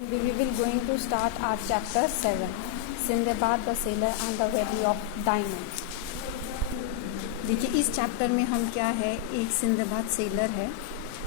We will going to start our chapter 7, Sinbad the seller and the valley of diamond. देखिए इस chapter में हम क्या है, एक सिंदबाद सेलर है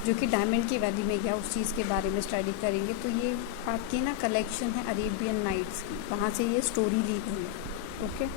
जो कि डायमंड की वैली में गया, उस चीज़ के बारे में स्टडी करेंगे। तो ये आपकी ना कलेक्शन है अरेबियन नाइट्स की, वहाँ से ये स्टोरी ली गई है। ओके,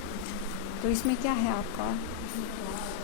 तो इसमें क्या है, आपका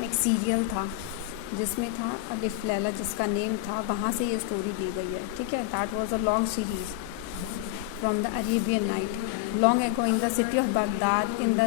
एक सीरियल था जिसमें था अलिफ लैला जिसका नेम था, वहाँ से ये स्टोरी ली गई है। ठीक है, that was a long series from the Arabian Night. Long ago in the city of Baghdad, in the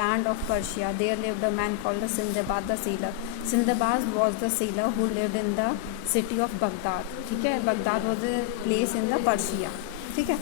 land of Persia, there lived a man called Sindbad the sailor. Sindbad was the sailor who lived in the city of Baghdad. ठीक है, Baghdad was a place in the Persia. ठीक है,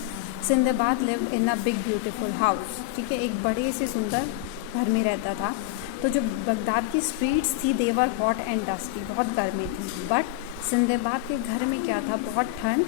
Sindbad lived in a big beautiful house. ठीक है, एक बड़े से सुंदर घर में रहता था। तो जो बगदाद की स्ट्रीट्स थी दे वर हॉट एंड डस्टी, बहुत गर्मी थी। बट सिंदबाद के घर में क्या था, बहुत ठंड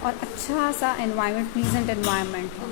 और अच्छा सा एनवायरनमेंट, प्लीजेंट एनवायरनमेंट था।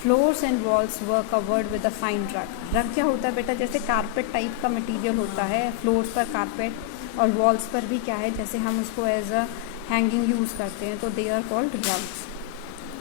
Floors and walls were covered with a fine रग। रग क्या होता है बेटा, जैसे कारपेट टाइप का मटेरियल होता है, फ्लोर्स पर कारपेट और वॉल्स पर भी क्या है, जैसे हम उसको एज अ हैंगिंग यूज़ करते हैं, तो दे आर कॉल्ड रग्स।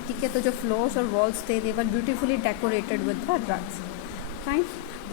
ठीक है, तो जो फ्लोर्स और वॉल्स थे they were beautifully decorated with the rugs. Fine.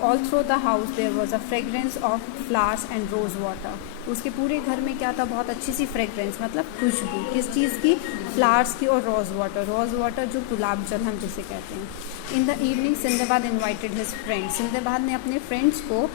All through the house there was a fragrance of flowers and rose water. उसके पूरे घर में क्या था, बहुत अच्छी सी फ्रेगरेंस, मतलब खुशबू, किस चीज़ की, फ्लावर्स की और रोज़ वाटर। रोज़ वाटर जो गुलाब जल हम जिसे कहते हैं। In the evening Sinbad invited his friend. Sinbad ने अपने फ्रेंड्स को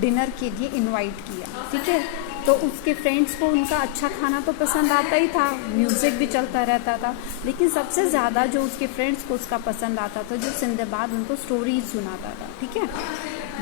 डिनर के लिए इन्वाइट किया। ठीक है, तो उसके फ्रेंड्स को उनका अच्छा खाना तो पसंद आता ही था, म्यूज़िक भी चलता रहता था, लेकिन सबसे ज़्यादा जो उसके फ्रेंड्स को उसका पसंद आता था, जो सिंदबाद उनको स्टोरीज सुनाता था। ठीक है,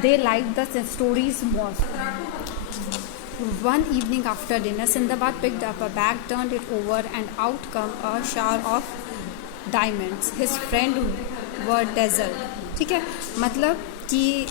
they like the stories most. One evening after dinner Sinbad picked up a bag, turned it over and out come a shower of diamonds. His friend were dazzled. ठीक है, मतलब कि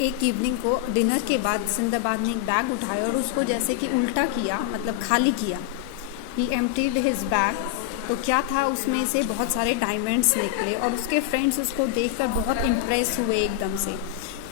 एक इवनिंग को डिनर के बाद सिंदबाद ने एक बैग उठाया और उसको जैसे कि उल्टा किया, मतलब खाली किया। ही एम्प्टीड हिज बैग, तो क्या था उसमें से बहुत सारे डायमंड्स निकले और उसके फ्रेंड्स उसको देखकर बहुत इम्प्रेस हुए एकदम से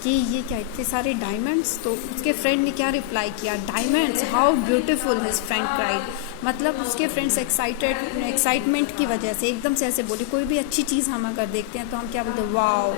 कि ये क्या, इतने सारे डायमंड्स। तो उसके फ्रेंड ने क्या रिप्लाई किया, diamonds, how beautiful, his friend cried. मतलब उसके फ्रेंड्स एक्साइटमेंट की वजह से एकदम से ऐसे बोले, कोई भी अच्छी चीज़ हम अगर देखते हैं तो हम क्या बोलते हैं, वाओ।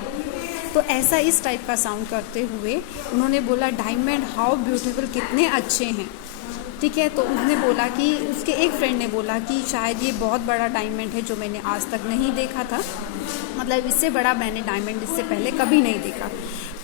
तो ऐसा इस टाइप का साउंड करते हुए उन्होंने बोला, डायमंड, हाउ ब्यूटीफुल, कितने अच्छे हैं। ठीक है, तो उसने बोला कि उसके एक फ्रेंड ने बोला कि शायद ये बहुत बड़ा डायमंड है जो मैंने आज तक नहीं देखा था, मतलब इससे बड़ा मैंने डायमंड इससे पहले कभी नहीं देखा,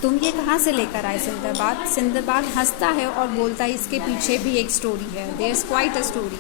तुम ये कहाँ से लेकर आए सिंदबाद। सिंदबाद हंसता है और बोलता है, इसके पीछे भी एक स्टोरी है, there is quite a story.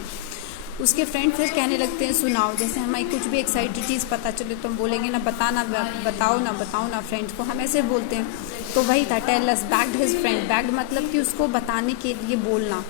उसके फ्रेंड फिर कहने लगते हैं, सुनाओ, जैसे हमें कुछ भी एक्साइटेड चीज़ पता चले तो हम बोलेंगे ना, बताओ ना फ्रेंड्स को, हम ऐसे बोलते हैं। तो वही था, tell us, begged his friend. Begged मतलब कि उसको बताने के लिए बोलना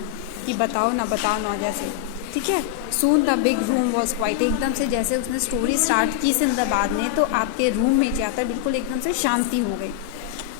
कि बताओ ना जैसे। ठीक है, soon the big room was quite. एकदम से जैसे उसने स्टोरी स्टार्ट की सिंदबाद ने, तो आपके रूम में जाता बिल्कुल एकदम से शांति हो गई।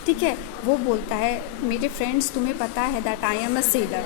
ठीक है, वो बोलता है, मेरे फ्रेंड्स तुम्हें पता है that I am a seller.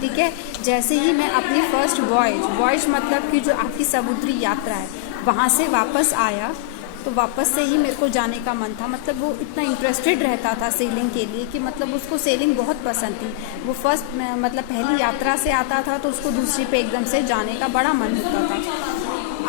ठीक है, जैसे ही मैं अपनी फर्स्ट वॉयज मतलब कि जो आपकी समुद्री यात्रा है, वहाँ से वापस आया, तो वापस से ही मेरे को जाने का मन था। मतलब वो इतना इंटरेस्टेड रहता था सेलिंग के लिए कि मतलब उसको सेलिंग बहुत पसंद थी। वो फर्स्ट मतलब पहली यात्रा से आता था तो उसको दूसरी पे एकदम से जाने का बड़ा मन होता था।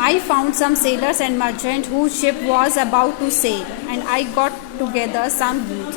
I found some sailors and merchants whose ship was about to sail, and I got together some goods.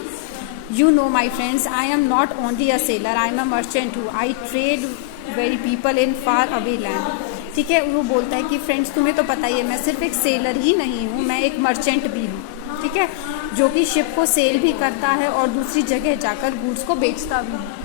You know, my friends, I am not only a sailor, I am a merchant too. I trade very people in far away land. ठीक है, वो बोलता है कि friends तुम्हें तो पता ही है, मैं सिर्फ एक सेलर ही नहीं हूँ, मैं एक मर्चेंट भी हूँ। ठीक है, जो कि शिप को सेल भी करता है और दूसरी जगह जाकर गुड्स को बेचता भी है।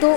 तो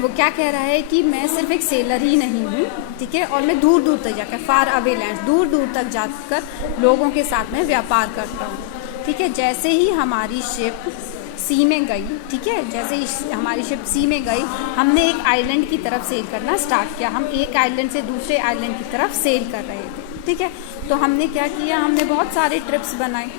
वो क्या कह रहा है कि मैं सिर्फ एक सेलर ही नहीं हूँ, ठीक है, और मैं दूर दूर तक जाकर, फार अवे लैंड, दूर दूर तक जाकर लोगों के साथ में व्यापार करता हूँ। ठीक है, जैसे ही हमारी शिप सी में गई, ठीक है, जैसे ही हमारी शिप सी में गई, हमने एक आइलैंड की तरफ सेल करना स्टार्ट किया। हम एक आइलैंड से दूसरे आइलैंड की तरफ सेल कर रहे थे। ठीक है, तो हमने क्या किया, हमने बहुत सारे ट्रिप्स बनाए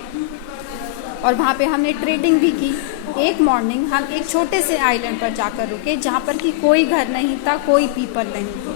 और वहाँ पे हमने ट्रेडिंग भी की। एक मॉर्निंग हम एक छोटे से आइलैंड पर जाकर रुके जहाँ पर कि कोई घर नहीं था, कोई पीपल नहीं थे।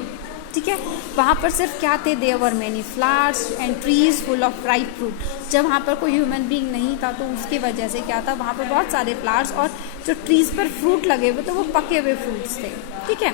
ठीक है, वहाँ पर सिर्फ क्या थे, there were many flowers and trees full of ripe fruit. जब वहाँ पर कोई ह्यूमन बीइंग नहीं था तो उसकी वजह से क्या था, वहाँ पर बहुत सारे फ्लावर्स और जो ट्रीज पर फ्रूट लगे हुए थे वो पके हुए फ्रूट्स थे। ठीक है,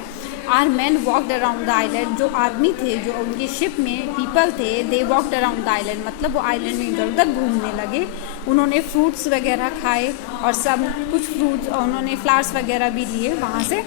our men walked around the island, जो आदमी थे, जो उनके शिप में पीपल थे, they walked around the island, मतलब वो आइलैंड में इधर उधर घूमने लगे। उन्होंने फ्रूट्स वगैरह खाए और सब कुछ फ्रूट्स, उन्होंने फ्लावर्स वगैरह भी लिए वहाँ से।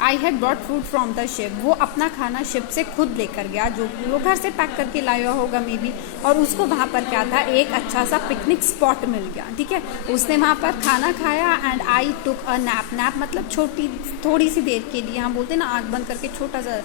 I had brought food from the ship, वो अपना खाना शिप से खुद लेकर गया, जो वो घर से पैक करके लाया होगा मे बी, और उसको वहाँ पर क्या था, एक अच्छा सा पिकनिक स्पॉट मिल गया, ठीक है। उसने वहाँ पर खाना खाया and I took a nap, nap मतलब छोटी थोड़ी सी देर के लिए, हम बोलते हैं ना आँख बंद करके छोटा सा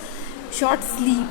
शॉर्ट स्लीप,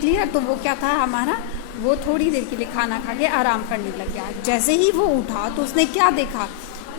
क्लियर। तो वो क्या था हमारा, वो थोड़ी देर के लिए खाना खा के आराम करने लग गया। जैसे ही वो उठा तो उसने क्या देखा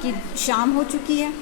कि शाम हो चुकी है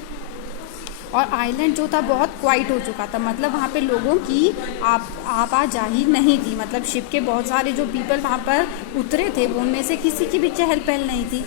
और आइलैंड जो था बहुत क्वाइट हो चुका था, मतलब वहाँ पे लोगों की आवाजाही नहीं थी, मतलब शिप के बहुत सारे जो पीपल वहाँ पर उतरे थे वो उनमें से किसी की भी चहल पहल नहीं थी।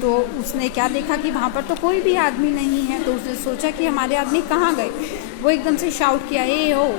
तो उसने क्या देखा कि वहाँ पर तो कोई भी आदमी नहीं है, तो उसने सोचा कि हमारे आदमी कहाँ गए। वो एकदम से शाउट किया, ए हो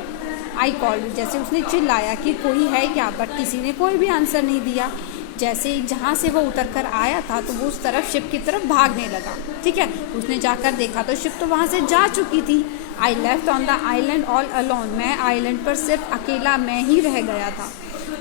आई कॉल्ड, जैसे उसने चिल्लाया कि कोई है क्या, बट किसी ने कोई भी आंसर नहीं दिया। जैसे जहाँ से वो उतर कर आया था तो वो उस तरफ शिप की तरफ भागने लगा, ठीक है। उसने जाकर देखा तो शिप तो वहाँ से जा चुकी थी। I left on the island all alone, मैं आइलैंड पर सिर्फ अकेला मैं ही रह गया था।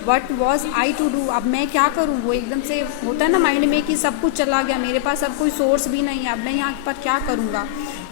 What was I to do, अब मैं क्या करूँ। वो एकदम से होता है ना माइंड में कि सब कुछ चला गया, मेरे पास अब कोई सोर्स भी नहीं है, अब मैं यहाँ पर क्या करूँगा,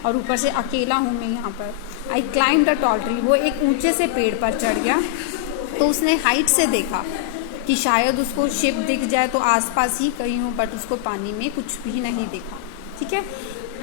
और ऊपर से अकेला हूँ मैं यहाँ पर। I climb the tall tree, वो एक ऊंचे से पेड़ पर चढ़ गया। तो उसने हाइट से देखा कि शायद उसको शिप दिख जाए तो आसपास ही कहीं हो, बट उसको पानी में कुछ भी नहीं दिखा, ठीक है।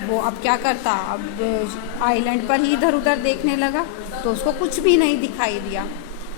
वो अब क्या करता, अब आइलैंड पर ही इधर उधर देखने लगा तो उसको कुछ भी नहीं दिखाई दिया।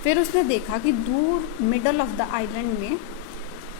फिर उसने देखा कि दूर मिडल ऑफ द आइलैंड में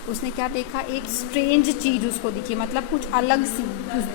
उसने क्या देखा, एक स्ट्रेंज चीज़ उसको दिखी, मतलब कुछ अलग सी,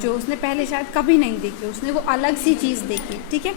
जो उसने पहले शायद कभी नहीं देखी, उसने वो अलग सी चीज़ देखी, ठीक है।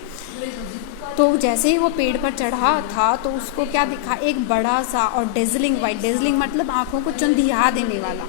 तो जैसे ही वो पेड़ पर चढ़ा था तो उसको क्या दिखा, एक बड़ा सा और डेजलिंग वाइट, डेजलिंग मतलब आँखों को चुंधिया देने वाला,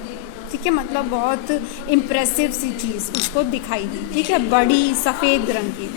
ठीक है, मतलब बहुत इम्प्रेसिव सी चीज़ उसको दिखाई दी, ठीक है, बड़ी सफ़ेद रंग की।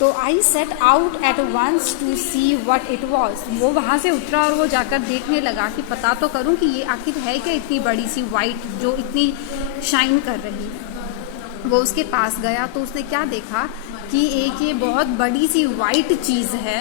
तो I set out at once to see what it was, वो वहाँ से उतरा और वो जाकर देखने लगा कि पता तो करूँ कि ये आखिर है क्या, इतनी बड़ी सी वाइट जो इतनी शाइन कर रही है। वो उसके पास गया तो उसने क्या देखा कि एक ये बहुत बड़ी सी वाइट चीज़ है,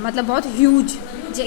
मतलब बहुत ह्यूज,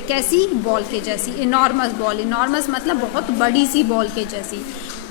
कैसी, बॉल के जैसी, इनॉर्मस बॉल, इनॉर्मस मतलब बहुत बड़ी सी बॉल के जैसी।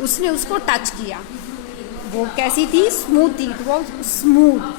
उसने उसको टच किया, वो कैसी थी, स्मूथ थी, वो smooth.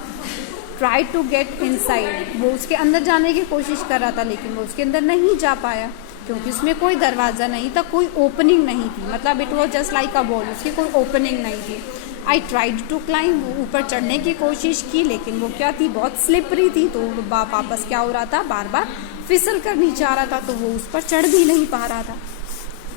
Try to get inside, वो उसके अंदर जाने की कोशिश कर रहा था लेकिन वो उसके अंदर नहीं जा पाया क्योंकि उसमें कोई दरवाज़ा नहीं था, कोई ओपनिंग नहीं थी, मतलब it was just like a ball, उसकी कोई ओपनिंग नहीं थी। आई ट्राइड टू क्लाइंब, वो ऊपर चढ़ने की कोशिश की लेकिन वो क्या थी, बहुत स्लिपरी थी, तो वापस क्या हो रहा था, बार बार फिसल कर नीचे आ रहा था, तो वो उस पर चढ़ भी नहीं पा रहा था,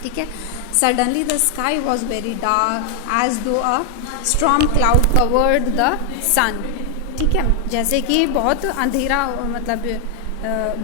ठीक है। Suddenly the sky was very dark as though a strong cloud covered the sun, ठीक है, जैसे कि बहुत अंधेरा, मतलब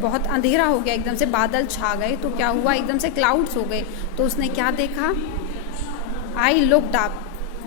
बहुत अंधेरा हो गया, एकदम से बादल छा गए, तो क्या हुआ, एकदम से क्लाउड्स हो गए। तो उसने क्या देखा, आई लुक्ड अप,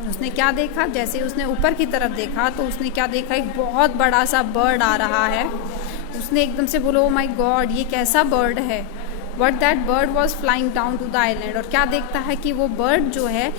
उसने क्या देखा, जैसे उसने ऊपर की तरफ देखा तो उसने क्या देखा, एक बहुत बड़ा सा बर्ड आ रहा है। उसने एकदम से बोला, ओ माय गॉड, ये कैसा बर्ड है। But that bird was flying down to the island, और क्या देखता है कि वो बर्ड जो है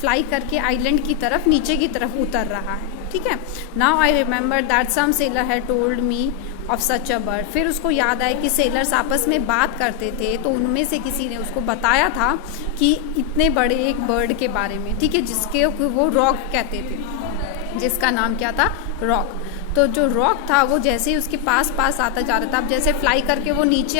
फ्लाई करके आइलैंड की तरफ, नीचे की तरफ उतर रहा है, ठीक है। Now I remember that some sailor had told me of such a bird, फिर उसको याद आया कि सेलर्स आपस में बात करते थे तो उनमें से किसी ने उसको बताया था कि इतने बड़े एक बर्ड के बारे में, ठीक है, जिसके वो रॉक कहते थे, जिसका नाम क्या था, रॉक। तो जो रॉक था वो जैसे ही उसके पास पास आता जा रहा था, अब जैसे फ्लाई करके वो नीचे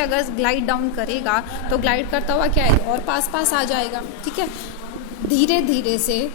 अगर ग्लाइड डाउन करेगा तो ग्लाइड करता हुआ क्या है, और पास आ जाएगा, ठीक है। धीरे धीरे से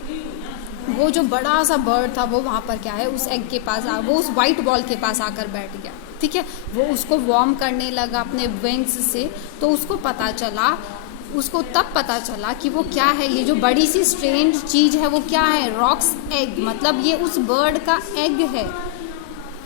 वो जो बड़ा सा बर्ड था वो वहाँ पर क्या है, उस एग के पास वो उस वाइट बॉल के पास आकर बैठ गया, ठीक है। वो उसको वार्म करने लगा अपने विंग्स से, तो उसको तब पता चला कि वो क्या है, ये जो बड़ी सी स्ट्रेंज चीज़ है वो क्या है, रॉक्स एग, मतलब ये उस बर्ड का एग है,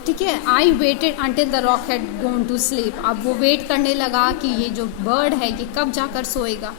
ठीक है। I waited until the roc had gone to sleep, अब वो वेट करने लगा कि ये जो बर्ड है ये कब जाकर सोएगा।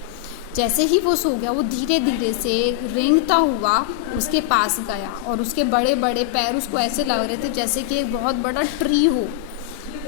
जैसे ही वो सो गया, वो धीरे धीरे से रेंगता हुआ उसके पास गया और उसके बड़े बड़े पैर उसको ऐसे लग रहे थे जैसे कि एक बहुत बड़ा ट्री हो,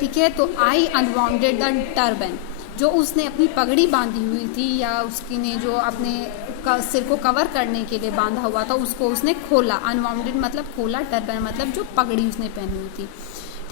ठीक है। तो आई अनवाउंडेड द टर्बन, जो उसने अपनी पगड़ी बांधी हुई थी या उसकी ने जो अपने सिर को कवर करने के लिए बांधा हुआ था उसको उसने खोला, अनवाउंडेड मतलब खोला, टर्बन मतलब जो पगड़ी उसने पहनी हुई थी,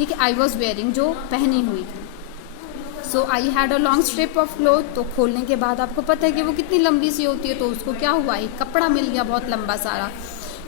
ठीक है, आई वॉज वेयरिंग, जो पहनी हुई थी। So I had a long strip of cloth, तो खोलने के बाद आपको पता है कि वो कितनी लंबी सी होती है, तो उसको क्या हुआ, एक कपड़ा मिल गया बहुत लंबा सारा।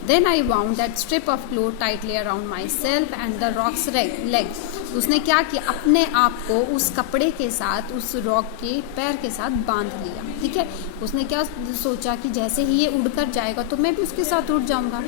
Then I wound that strip of cloth tightly around my self and the roc's leg. उसने क्या किया, अपने आप को उस कपड़े के साथ उस रॉक के पैर के साथ बांध लिया। ठीक है, उसने क्या सोचा कि जैसे ही ये उड़कर जाएगा तो मैं भी उसके साथ उड़ जाऊंगा।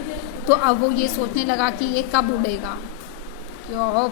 तो अब वो ये सोचने लगा कि ये कब उड़ेगा,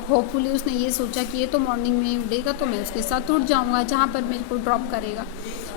होपफुली उसने ये सोचा कि ये तो मॉर्निंग में ही उड़ेगा, तो मैं उसके साथ उड़ जाऊंगा जहाँ पर मेरे को ड्रॉप करेगा।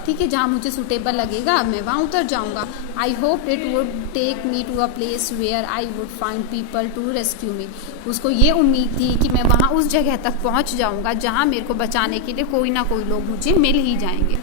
ठीक है, जहाँ मुझे सूटेबल लगेगा मैं वहाँ उतर जाऊँगा। I hope it would take me to a place where I would find people to rescue me. उसको ये उम्मीद थी कि मैं वहाँ उस जगह तक पहुँच जाऊँगा जहाँ मेरे को बचाने के लिए कोई ना कोई लोग मुझे मिल ही जाएंगे।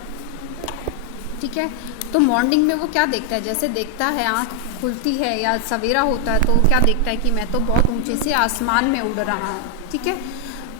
ठीक है, तो मॉर्निंग में वो क्या देखता है, जैसे देखता है आँख खुलती है या सवेरा होता है तो वो क्या देखता है कि मैं तो बहुत ऊंचे से आसमान में उड़ रहा हूँ। ठीक है,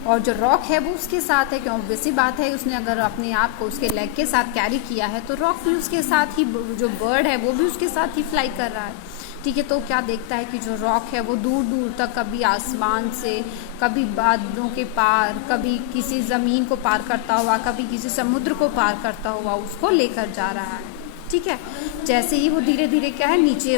और जो रॉक है वो उसके साथ है, क्यों ऑब्वियस सी बात है, उसने अगर अपने आप को उसके लेग के साथ कैरी किया है तो रॉक भी उसके साथ ही, जो बर्ड है वो भी उसके साथ ही फ्लाई कर रहा है। ठीक है, तो क्या देखता है कि जो रॉक है वो दूर दूर तक, कभी आसमान से, कभी बादलों के पार, कभी किसी ज़मीन को पार करता हुआ, कभी किसी समुद्र को पार करता हुआ उसको लेकर जा रहा है। ठीक है, जैसे ही वो धीरे धीरे क्या है नीचे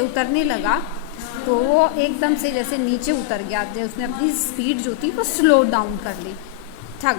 उतरने लगा तो वो एकदम से जैसे नीचे उतर गया, उसने अपनी स्पीड जो थी वो स्लो डाउन कर ली। थक,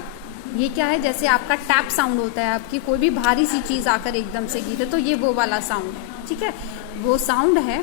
ये क्या है, जैसे आपका टैप साउंड होता है, आपकी कोई भी भारी सी चीज़ आकर एकदम से गिरे, तो ये वो वाला साउंड है। ठीक है, वो साउंड है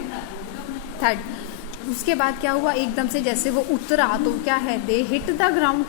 थर्ड। उसके बाद क्या हुआ, एकदम से जैसे वो उतरा तो क्या है, दे हिट द ग्राउंड।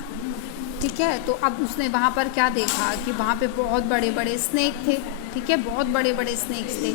ठीक है, तो अब उसने वहाँ पर क्या देखा कि वहाँ पे बहुत बड़े बड़े स्नेक थे। ठीक है, बहुत बड़े बड़े स्नेक्स थे।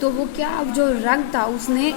तो वो क्या, अब जो रग था उसने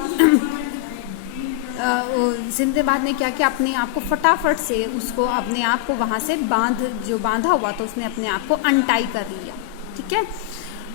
सिंदबाद ने क्या किया, अपने आप को फटाफट से उसको अपने आप को वहाँ से बांधा हुआ तो उसने अपने आप को अनटाई कर लिया। ठीक है,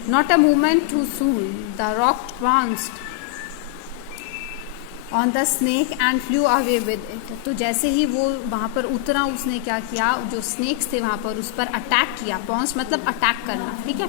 not a moment too soon the rock bounced on the snake and flu away with it. तो जैसे ही वो वहाँ पर उतरा उसने क्या किया, जो स्नेक्स थे वहाँ पर उस पर अटैक किया। बाउंस मतलब अटैक करना। ठीक है,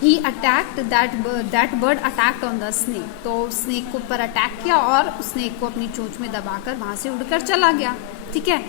he attacked that bird attacked on the snake. तो स्नेक को ऊपर अटैक किया और स्नेक को अपनी चोंच में दबाकर वहाँ से उड़कर चला गया। ठीक है,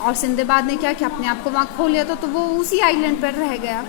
और सिंदबाद ने क्या किया, अपने आप को वहाँ खो लिया तो वो उसी आइलैंड पर रह गया।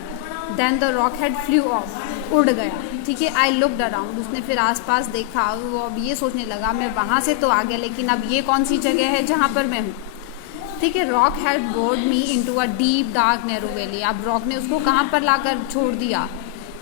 Then the roc had flew off, उड़ गया। ठीक है, आई लुक्ड अराउंड, उसने फिर आसपास देखा, वो अब ये सोचने लगा मैं वहाँ से तो आ गया लेकिन अब ये कौन सी जगह है जहाँ पर मैं हूँ। ठीक है, rock had board me into a deep dark narrow valley. अब रॉक ने उसको कहाँ पर लाकर छोड़ दिया,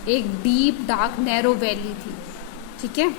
एक डीप डार्क नैरो वैली थी। ठीक है,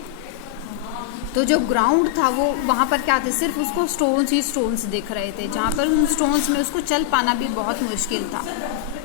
तो जो ग्राउंड था वो वहाँ पर क्या थे, सिर्फ उसको स्टोन्स ही स्टोन्स दिख रहे थे, जहाँ पर उन स्टोन्स में उसको चल पाना भी बहुत मुश्किल था।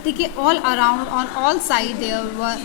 ठीक है, all around on all side there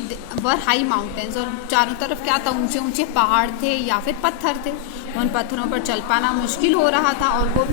were high mountains, और चारों तरफ क्या था, ऊंचे ऊंचे पहाड़ थे या फिर पत्थर थे। उन पत्थरों पर चल पाना मुश्किल हो रहा था और वो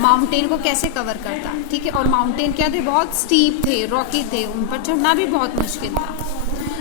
माउंटेन को कैसे कवर करता। ठीक है, और माउंटेन क्या थे, बहुत स्टीप थे, रॉकी थे, उन पर चढ़ना भी बहुत मुश्किल था।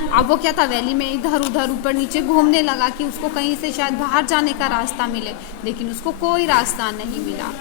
अब वो क्या था, वैली में इधर उधर ऊपर नीचे घूमने लगा कि उसको कहीं से शायद बाहर जाने का रास्ता मिले, लेकिन उसको कोई रास्ता नहीं मिला।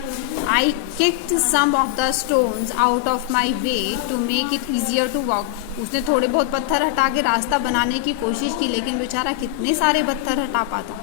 I kicked some of the stones out of my way to make it easier to walk. उसने थोड़े बहुत पत्थर हटा के रास्ता बनाने की कोशिश की, लेकिन बेचारा कितने सारे पत्थर हटा पाता।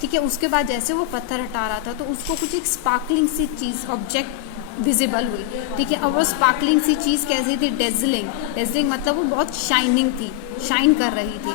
ठीक है, उसके बाद जैसे वो पत्थर हटा रहा था तो उसको कुछ एक स्पार्कलिंग सी चीज़, ऑब्जेक्ट विजिबल हुई। ठीक है, अब वो स्पार्कलिंग सी चीज़ कैसी थी, डेजलिंग मतलब वो बहुत शाइनिंग थी, शाइन कर रही थी।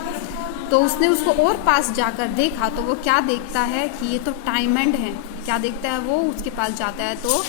तो उसने उसको और पास जाकर देखा तो वो क्या देखता है कि ये तो डायमंड है। क्या देखता है वो, उसके पास जाता है तो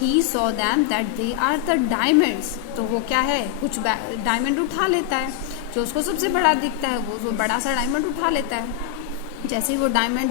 he saw them that they are the diamonds. तो वो क्या है, कुछ डायमंड उठा लेता है, जो उसको सबसे बड़ा दिखता है वो बड़ा सा डायमंड उठा लेता है। जैसे ही वो डायमंड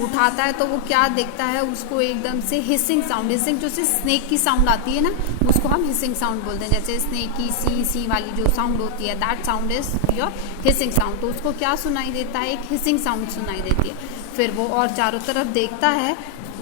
उठाता है तो वो क्या देखता है, उसको एकदम से हिसिंग साउंड, हिसिंग जो से स्नेक की साउंड आती है ना, उसको हम हिसिंग साउंड बोलते हैं। जैसे स्नेक की सी वाली जो साउंड होती है, that sound is your hissing sound. तो उसको क्या सुनाई देता है, एक हिसिंग साउंड सुनाई देती है। फिर वो और चारों तरफ देखता है,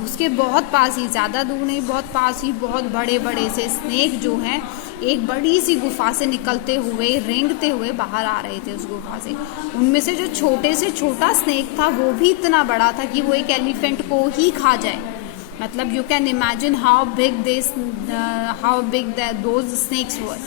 उसके बहुत पास ही, ज़्यादा दूर नहीं, बहुत पास ही बहुत बड़े बड़े से स्नेक जो हैं एक बड़ी सी गुफा से निकलते हुए, रेंगते हुए बाहर आ रहे थे उस गुफा से। उनमें से जो छोटे से छोटा स्नेक था वो भी इतना बड़ा था कि वो एक एलिफेंट को ही खा जाए। मतलब you can imagine how big those snakes were.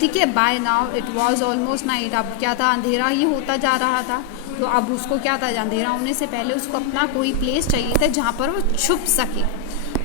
ठीक है, by now it was almost night. अब क्या था, अंधेरा ही होता जा रहा था। तो अब उसको क्या था, अंधेरा होने से पहले उसको अपना कोई प्लेस चाहिए था जहाँ पर वो छुप सके।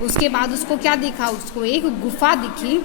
उसके बाद उसको क्या दिखा, उसको एक गुफा दिखी,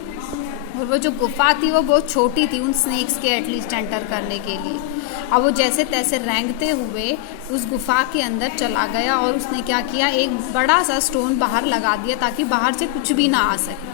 और वो जो गुफा थी वो बहुत छोटी थी उन स्नेक्स के एटलीस्ट एंटर करने के लिए। अब वो जैसे तैसे रेंगते हुए उस गुफा के अंदर चला गया और उसने क्या किया, एक बड़ा सा स्टोन बाहर लगा दिया ताकि बाहर से कुछ भी ना आ सके।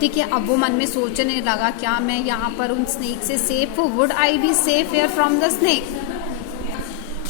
ठीक है, अब वो मन में सोचने लगा, क्या मैं यहाँ पर उन स्नेक से सेफ हूँ, would I be safe here from the snake.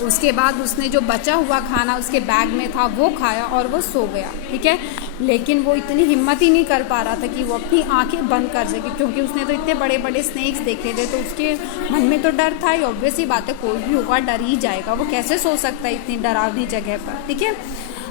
उसके बाद उसने जो बचा हुआ खाना उसके बैग में था वो खाया और वो सो गया। ठीक है, लेकिन वो इतनी हिम्मत ही नहीं कर पा रहा था कि वो अपनी आंखें बंद कर सके, क्योंकि उसने तो इतने बड़े बड़े स्नेक्स देखे थे, तो उसके मन में तो डर था ही। ऑब्वियस ही बात है, कोई भी होगा डर ही जाएगा, वो कैसे सो सकता है इतनी डरावनी जगह पर। ठीक है,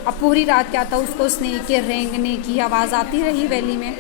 अब पूरी रात क्या था, उसको स्नेक के रेंगने की आवाज़ आती रही वैली में।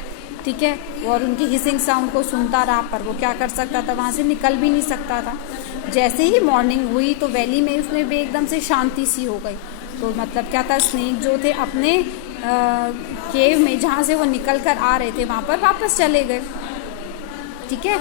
ठीक है, और उनकी हिसिंग साउंड को सुनता रहा, पर वो क्या कर सकता था, वहाँ से निकल भी नहीं सकता था। जैसे ही मॉर्निंग हुई तो वैली में उसमें भी एकदम से शांति सी हो गई। तो मतलब क्या था, स्नेक जो थे अपने केव में जहाँ से वो निकल कर आ रहे थे वहाँ पर वापस चले गए। ठीक है,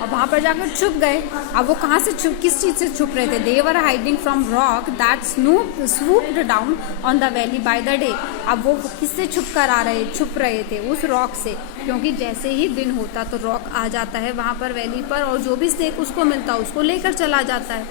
और वहाँ पर जाकर छुप गए। अब वो कहाँ से किस चीज़ से छुप रहे थे, they were hiding from roc that swooped down on the valley by the day. अब वो किससे छुप रहे थे, उस रॉक से, क्योंकि जैसे ही दिन होता तो रॉक आ जाता है वहाँ पर वैली पर, और जो भी स्नेक उसको मिलता उसको लेकर चला जाता है।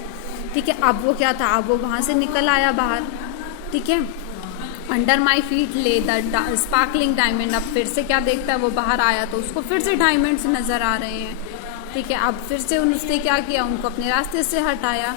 ठीक है, अब वो क्या था, अब वो वहाँ से निकल आया बाहर। ठीक है, अंडर माई फीट ले द स्पार्कलिंग डायमंड। अब फिर से क्या देखता है, वो बाहर आया तो उसको फिर से डायमंड्स नज़र आ रहे हैं। ठीक है, अब फिर से उसने क्या किया, उनको अपने रास्ते से हटाया।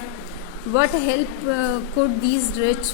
What help could these rich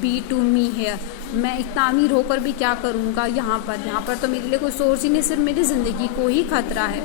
be to me here. मैं इतना अमीर होकर भी क्या करूँगा यहाँ पर तो मेरे लिए कोई सोर्स ही नहीं, सिर्फ मेरी ज़िंदगी को ही खतरा है।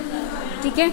ठीक है,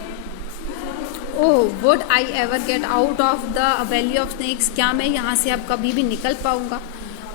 oh would I ever get out of the valley of snakes. क्या मैं यहाँ से अब कभी भी निकल पाऊँगा।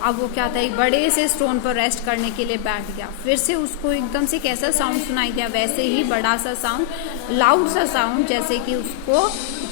अब वो क्या था, एक बड़े से स्टोन पर रेस्ट करने के लिए बैठ गया। फिर से उसको एकदम से कैसा साउंड सुनाई दिया, वैसे ही बड़ा सा साउंड, लाउड सा साउंड, जैसे कि उसको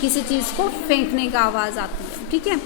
किसी चीज़ को फेंकने का आवाज़ आती है। ठीक है,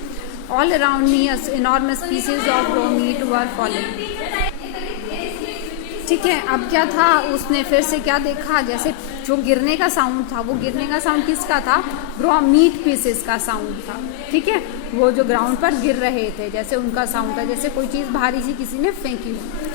all around me enormous pieces of raw meat were falling. ठीक है, अब क्या था, उसने फिर से क्या देखा, जैसे जो गिरने का साउंड था, वो गिरने का साउंड किसका था, रॉ मीट पीसेस का साउंड था। ठीक है, वो जो ग्राउंड पर गिर रहे थे जैसे उनका साउंड था, जैसे कोई चीज़ भारी सी किसी ने फेंकी हो।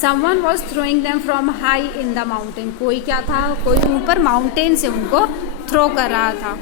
Someone was throwing them from high in the mountain. कोई क्या था, कोई ऊपर माउंटेन से उनको थ्रो कर रहा था।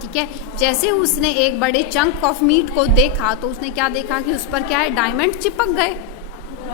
ठीक है, जैसे उसने एक बड़े चंक ऑफ मीट को देखा तो उसने क्या देखा कि उस पर क्या है, डायमंड चिपक गए।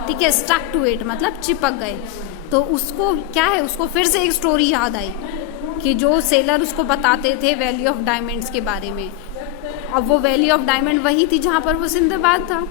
ठीक है, स्टक टू इट मतलब चिपक गए। तो उसको क्या है, उसको फिर से एक स्टोरी याद आई कि जो सेलर उसको बताते थे वैली ऑफ डायमंड्स के बारे में। अब वो वैली ऑफ डायमंड वही थी जहाँ पर वो सिंदबाद था।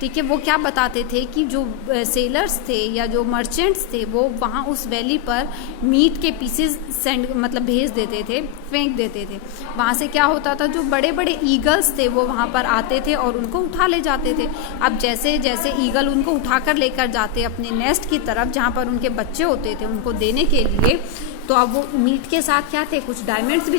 ठीक है, वो क्या बताते थे कि जो सेलर्स थे या जो मर्चेंट्स थे वो वहाँ उस वैली पर मीट के पीसेस मतलब भेज देते थे, फेंक देते थे। वहाँ से क्या होता था, जो बड़े बड़े ईगल्स थे वो वहाँ पर आते थे और उनको उठा ले जाते थे। अब जैसे जैसे ईगल उनको उठाकर लेकर जाते अपने नेस्ट की तरफ जहाँ पर उनके बच्चे होते थे उनको देने के लिए, तो अब वो मीट के साथ क्या थे, कुछ डायमंड्स भी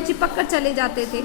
चिपक कर चले जाते थे।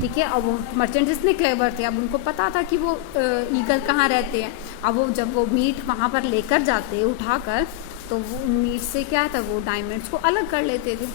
ठीक है, अब वो मर्चेंट इतने क्लेवर थे, अब उनको पता था कि वो ईगल कहाँ रहते हैं। अब वो जब वो मीट वहाँ पर लेकर जाते उठाकर, तो वो मीट से क्या था, वो डायमंड्स को अलग कर लेते थे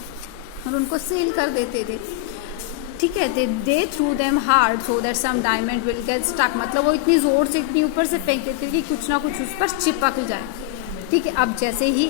और उनको सेल कर देते थे। ठीक है, they threw them hard so that some diamond will get stuck. मतलब वो इतनी ज़ोर से इतनी ऊपर से फेंक देते थे कि कुछ ना कुछ उस पर चिपक जाए। ठीक है, अब जैसे ही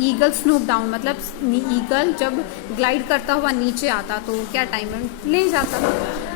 ईगल स्नूप डाउन मतलब ईगल जब ग्लाइड करता हुआ नीचे आता तो क्या डायमंड ले जाता।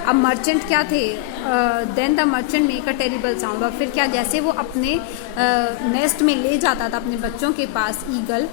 अब मर्चेंट क्या थे, then the merchant make a terrible sound. और फिर क्या, जैसे वो अपने नेस्ट में ले जाता था अपने बच्चों के पास ईगल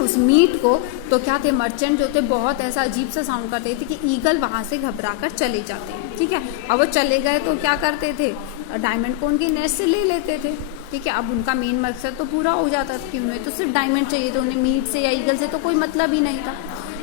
उस मीट को, तो क्या थे, मर्चेंट जो थे बहुत ऐसा अजीब सा साउंड करते थे कि ईगल वहाँ से घबरा कर चले जाते। ठीक है, अब वो चले गए तो क्या करते थे, डायमंड को उनके नेस्ट से ले लेते थे। ठीक है, अब उनका मेन मकसद तो पूरा हो जाता था कि उन्हें तो सिर्फ डायमंड चाहिए थे, उन्हें मीट से या ईगल से तो कोई मतलब ही नहीं था।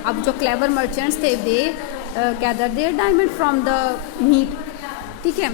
अब जो क्लेवर मर्चेंट्स थे they gather their diamond from the meat. ठीक है,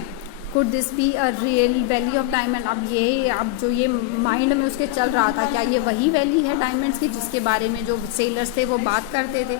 could this be a real valley of diamond. अब जो ये माइंड में उसके चल रहा था, क्या ये वही वैली है डायमंड्स की जिसके बारे में जो सेलर्स थे वो बात करते थे।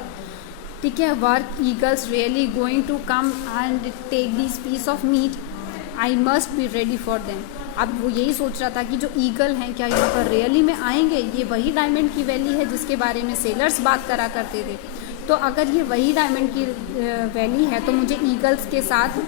ठीक है, were eagles really going to come and take this piece of meat, I must be ready for them. अब वो यही सोच रहा था कि जो ईगल हैं क्या यहाँ पर रियली में आएंगे, ये वही डायमंड की वैली है जिसके बारे में सेलर्स बात करा करते थे। तो अगर ये वही डायमंड की वैली है तो मुझे ईगल्स के साथ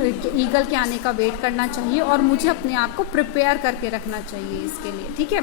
ईगल के आने का वेट करना चाहिए और मुझे अपने आप को प्रिपेयर करके रखना चाहिए इसके लिए, ठीक है।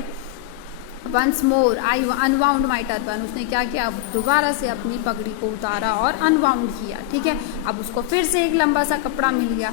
वंस मोर आई अनवाउंड माई टर्बन, उसने क्या किया, दोबारा से अपनी पगड़ी को उतारा और अनवाउंड किया, ठीक है। अब उसको फिर से एक लंबा सा कपड़ा मिल गया,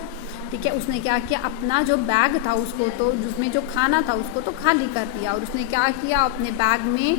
ठीक है। उसने क्या किया, अपना जो बैग था उसको तो जिसमें जो खाना था उसको तो खाली कर दिया और उसने क्या किया, अपने बैग में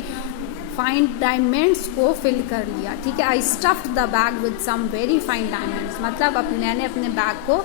फाइन डायमंड्स को फिल कर लिया, ठीक है। I stuffed the bag with some very fine diamonds, मतलब मैंने अपने बैग को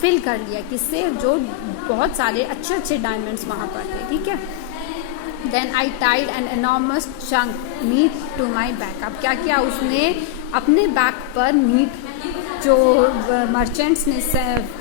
फिल कर लिया किससे, जो बहुत सारे अच्छे अच्छे डायमंड्स वहाँ पर थे, ठीक है। Then I tied an enormous chunk meat to my bag, अब क्या किया उसने अपने बैग पर मीट जो मर्चेंट्स ने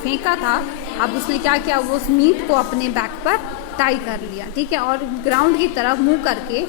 फेंका था, अब उसने क्या किया, वो उस मीट को अपने बैग पर टाई कर लिया, ठीक है। और ग्राउंड की तरफ मुंह करके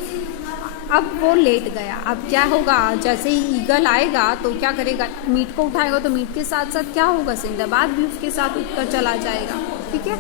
अब वो लेट गया। अब क्या होगा, जैसे ही ईगल आएगा तो क्या करेगा, मीट को उठाएगा तो मीट के साथ साथ क्या होगा, सिंदबाद भी उसके साथ उठकर चला जाएगा, ठीक है।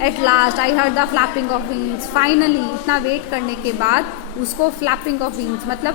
At last I heard the flapping of wings, finally इतना वेट करने के बाद उसको फ्लैपिंग ऑफ विंग्स मतलब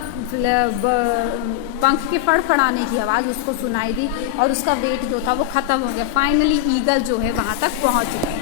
पंख के फड़फड़ाने की आवाज़ उसको सुनाई दी और उसका वेट जो था वो ख़त्म हो गया। फाइनली ईगल जो है वहाँ तक पहुँच गया,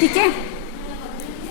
ठीक है।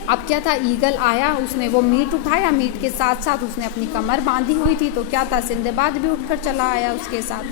अब क्या था, ईगल आया, उसने वो मीट उठाया, मीट के साथ साथ उसने अपनी कमर बांधी हुई थी, तो क्या था, सिंदबाद भी उठकर चला आया उसके साथ,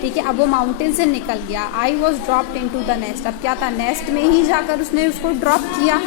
ठीक है। अब वो माउंटेन से निकल गया। I was dropped into the nest, अब क्या था, नेस्ट में ही जाकर उसने उसको ड्रॉप किया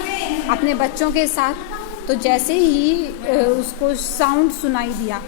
अपने बच्चों के साथ। तो जैसे ही उसको साउंड सुनाई दिया,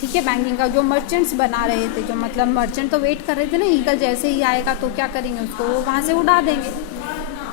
ठीक है, बैंगिंग का, जो मर्चेंट्स बना रहे थे, जो मतलब मर्चेंट तो वेट कर रहे थे ना, ईगल जैसे ही आएगा तो क्या करेंगे, उसको वहाँ से उड़ा देंगे,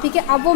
ठीक है। अब वो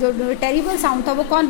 जो टेरिबल साउंड था वो कौन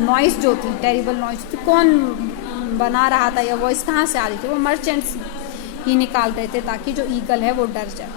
नॉइस जो थी, टेरिबल नॉइस थी, कौन बना रहा था या वॉइस कहाँ से आ रही थी, वो मर्चेंट्स ही निकाल रहे थे ताकि जो ईगल है वो डर जाए,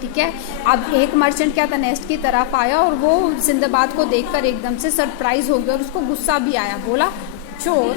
ठीक है। अब एक मर्चेंट क्या था, नेस्ट की तरफ आया और वो सिंदबाद को देखकर एकदम से सरप्राइज हो गया और उसको गुस्सा भी आया, बोला चोर,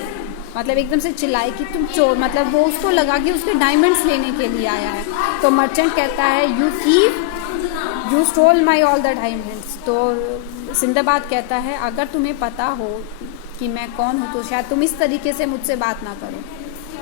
मतलब एकदम से चिल्लाए कि तुम चोर, मतलब वो उसको लगा कि उसके डायमंड्स लेने के लिए आया है। तो मर्चेंट कहता है you thief, you stole my all the diamonds. तो सिंदबाद कहता है अगर तुम्हें पता हो कि मैं कौन हूँ तो शायद तुम इस तरीके से मुझसे बात ना करो,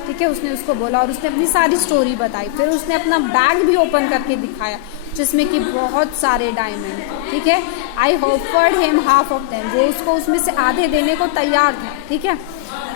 ठीक है। उसने उसको बोला और उसने अपनी सारी स्टोरी बताई। फिर उसने अपना बैग भी ओपन करके दिखाया जिसमें कि बहुत सारे डायमंड थे, ठीक है। I offered him half of them, वो उसको उसमें से आधे देने को तैयार था, ठीक है।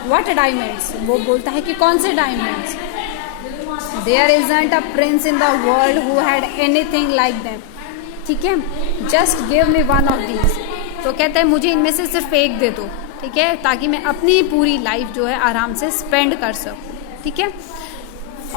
व्हाट डायमंड्स, वो बोलता है कि कौन से diamonds, there isn't a prince in the world who had anything like them, ठीक है, just give me one of these. तो कहता है मुझे इनमें से सिर्फ एक दे दो, ठीक है, ताकि मैं अपनी पूरी लाइफ जो है आराम से स्पेंड कर सकूं, ठीक है।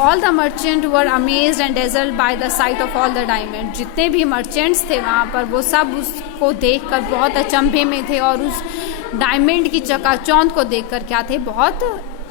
All the merchant were amazed and dazzled by the site of all the diamond, जितने भी मर्चेंट्स थे वहाँ पर वो सब उसको देखकर बहुत अचंभे में थे और उस डायमंड की चकाचौंध को देखकर क्या थे, बहुत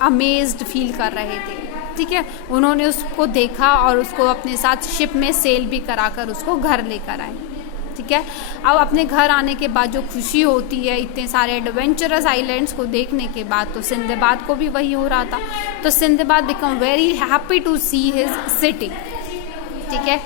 अमेज्ड फील कर रहे थे, ठीक है। उन्होंने उसको देखा और उसको अपने साथ शिप में सेल भी कराकर उसको घर लेकर आए, ठीक है। अब अपने घर आने के बाद जो खुशी होती है इतने सारे एडवेंचरस आइलैंड्स को देखने के बाद, तो सिंदबाद को भी वही हो रहा था। तो Sindbad become very happy to see his city, ठीक है।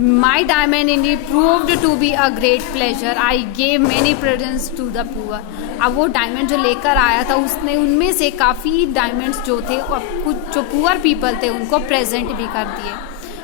My diamond indeed proved to be a great pleasure, I gave many presents to the poor. अब वो डायमंड जो लेकर आया था उसने उनमें से काफ़ी डायमंड्स जो थे और कुछ जो पुअर पीपल थे उनको प्रेजेंट भी कर दिए,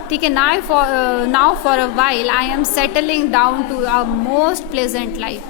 ठीक है। Now for a while I am settling down to a most pleasant life,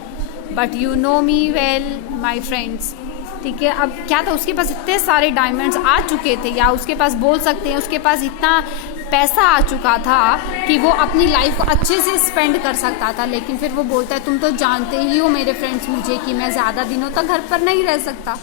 but you know me well my friends, ठीक है। अब क्या था, उसके पास इतने सारे डायमंड्स आ चुके थे, या उसके पास बोल सकते हैं उसके पास इतना पैसा आ चुका था कि वो अपनी लाइफ को अच्छे से स्पेंड कर सकता था। लेकिन फिर वो बोलता है तुम तो जानते ही हो मेरे फ्रेंड्स मुझे कि मैं ज़्यादा दिनों तक घर पर नहीं रह सकता,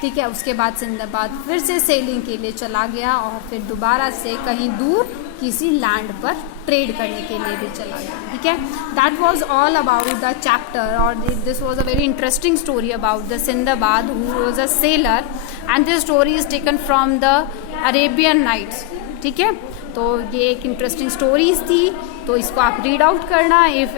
ठीक है। उसके बाद सिंदबाद फिर से सेलिंग के लिए चला गया और फिर दोबारा से कहीं दूर किसी लैंड पर ट्रेड करने के लिए भी चला गया, ठीक है। That was all about the chapter, और this was a very interesting story about the Sindbad who was a sailor, and this story is taken from the Arabian Nights, ठीक है। तो ये एक इंटरेस्टिंग स्टोरीज थी, तो इसको आप रीड आउट करना। If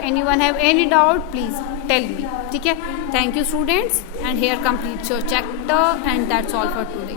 anyone have any doubt please tell me, ठीक है। Thank you students, and here completes your chapter, and that's all for today.